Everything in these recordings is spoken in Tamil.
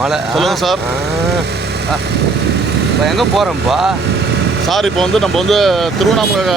மலை. சொல்லுங்கள் சார். இப்போ எங்கே போகிறோம்ப்பா சார்? இப்போ வந்து நம்ம வந்து Tiruvannamalai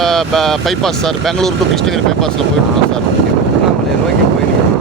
bypass sir, Bangalore to Krishnagiri பைபாஸில் போயிட்டுருக்கோம் சார். திருவண்ணாமலை நோக்கி போயிருக்கோம்.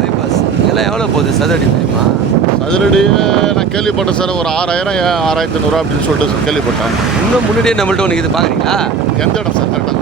பைபாஸ் இதெல்லாம் எவ்வளோ போகுது சதுரடி தெரியுமா? சதுரடி நான் கேள்விப்பட்டேன் சார், ஒரு 6000 6500 அப்படின்னு சொல்லிட்டு கேள்விப்பட்டேன். இன்னும் முன்னாடியே நம்மள்ட்ட ஒன்று இது பார்க்குறீங்களா? எந்த இடம் சார் கரெக்டாக?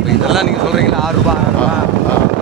இப்போ இதெல்லாம் நீங்கள் சொல்கிறீங்களா 6 ரூபா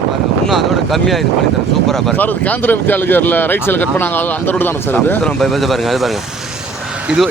பாருங்க, இன்னும் அதோட கம்மியாக இது பண்ணி தரேன். சூப்பராக பாருங்க சார். இது கேந்திர வித்யாலயத்தில் ரைட் சைடில் கட் பண்ணாங்க, அந்த ரோடு தானே சார்? இது பைபாஸ் பாருங்க, அது பாருங்க.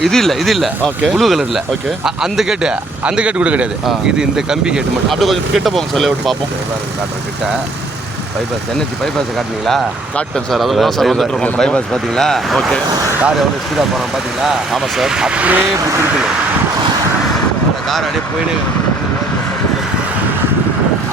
இது இல்லை ஓகே, ப்ளூ கலரில். ஓகே. அந்த கேட்டு கூட கிடையாது, இது இந்த கம்பி கேட்டு மட்டும். அப்படியே கொஞ்சம் கிட்ட போங்க சார், லேவுட் பார்ப்போம். பாருங்க காட்டுறேன் கிட்ட. பைபாஸ் NH பைபாஸ் காட்டுனீங்களா? காட்டுறேன் சார், அதெல்லாம் சார் வந்துட்டு பைபாஸ் பார்த்தீங்களா? ஓகே. கார் எவ்வளோ ஸ்பீடாக போகிறோம் பார்த்தீங்களா? ஆமாம் சார். அப்படியே பிடிச்சிருக்கு கார், அப்படியே போயினே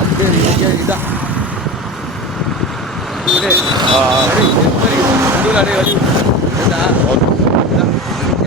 அப்படியே இதான்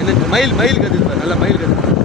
NH மயில் கற்றுது, நல்ல மயில் கற்றுது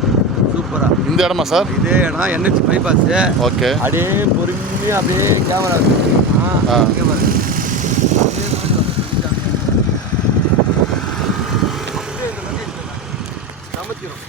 சூப்பராக. இந்த இடமா சார்? இதே இடம் NH பைபாஸ். ஓகே. அப்படியே பொறுமையாக அப்படியே கேமரா சமைச்சிடும்.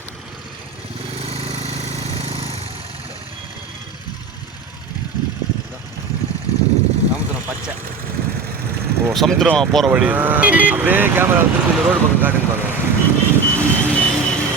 சமுத்திரம் பச்சை. ஓ, சமுத்திரம் போகிற வழி. அப்படியே கேமரா திருப்பி இந்த ரோடு பக்கம் காட்டுங்க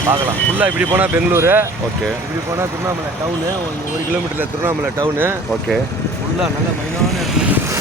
பார்க்கலாம். ஃபுல்லாக இப்படி போனால் பெங்களூரு, ஓகே. இப்படி போனால் திருவண்ணாமலை டவுனு, 1 கிலோமீட்டரில் திருவண்ணாமலை டவுனு. ஓகே. ஃபுல்லாக நல்ல மைனான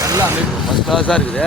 நல்லா அமைப்பு ஃபஸ்ட் கிளாஸாக இருக்குது.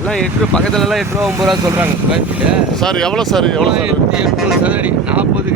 எல்லாம் 8 ரூபா, பக்கத்துலலாம் 8 ரூபா 9 ரூபா சொல்கிறாங்க ஸ்கொயர் ஃபீட்டு. சார் எவ்வளோ சார்? எவ்வளோ சார்? 800 சதுரடி, 40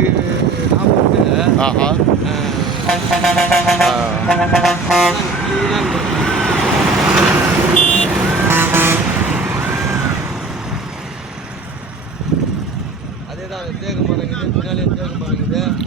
ஆஹா.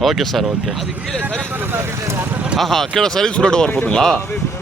Okay sir, okay. ஆஹா, கீழே சர்வீஸ் ரோடு வருதுங்களா?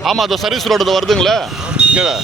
ஆமாம், அது சர்வீஸ் ரோடு வருதுங்களே கீழே.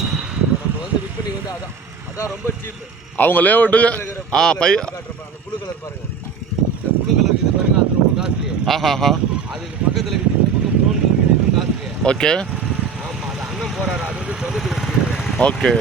அவங்க லேஅவுட்டுக்கு பை. ஆஹா. Okay, okay,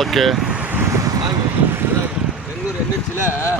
okay.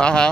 ஆஹா.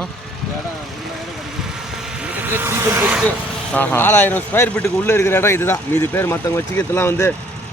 4000 ஸ்கொயர் ஃபீட்டுக்கு உள்ளே இருக்கிற இடம் இதுதான். மீதி பேர் மற்றவங்க வச்சுக்கிறதுலாம் வந்து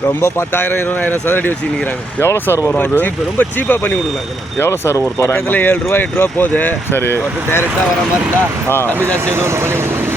ரொம்ப 10,000 20,000 சதுரடி வச்சு நிற்கிறாங்க. எவ்வளோ சார் வரும் அது? ரொம்ப சீப்பாக பண்ணி கொடுக்கலாம் இதெல்லாம். எவ்வளோ சார் ஒரு தோரம்? இதில் 7 ரூபா 8 ரூபா போகுது. சரி. டேரெக்டாக வர மாதிரி இருந்தா கம்மி ஜாஸ்தி எதுவும் ஒன்று பண்ணி கொடுக்கலாம்,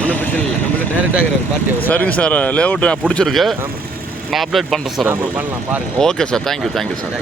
ஒன்றும் பிரச்சனை இல்லை. நம்மளுக்கு டேரெக்டாக இருக்கிற பார்ட்டி. சரிங்க சார், லேஅவுட் பிடிச்சிருக்கு. நான் அப்டேட் பண்ணுறேன் சார். பண்ணலாம் பாருங்கள். Okay sir, thank you sir.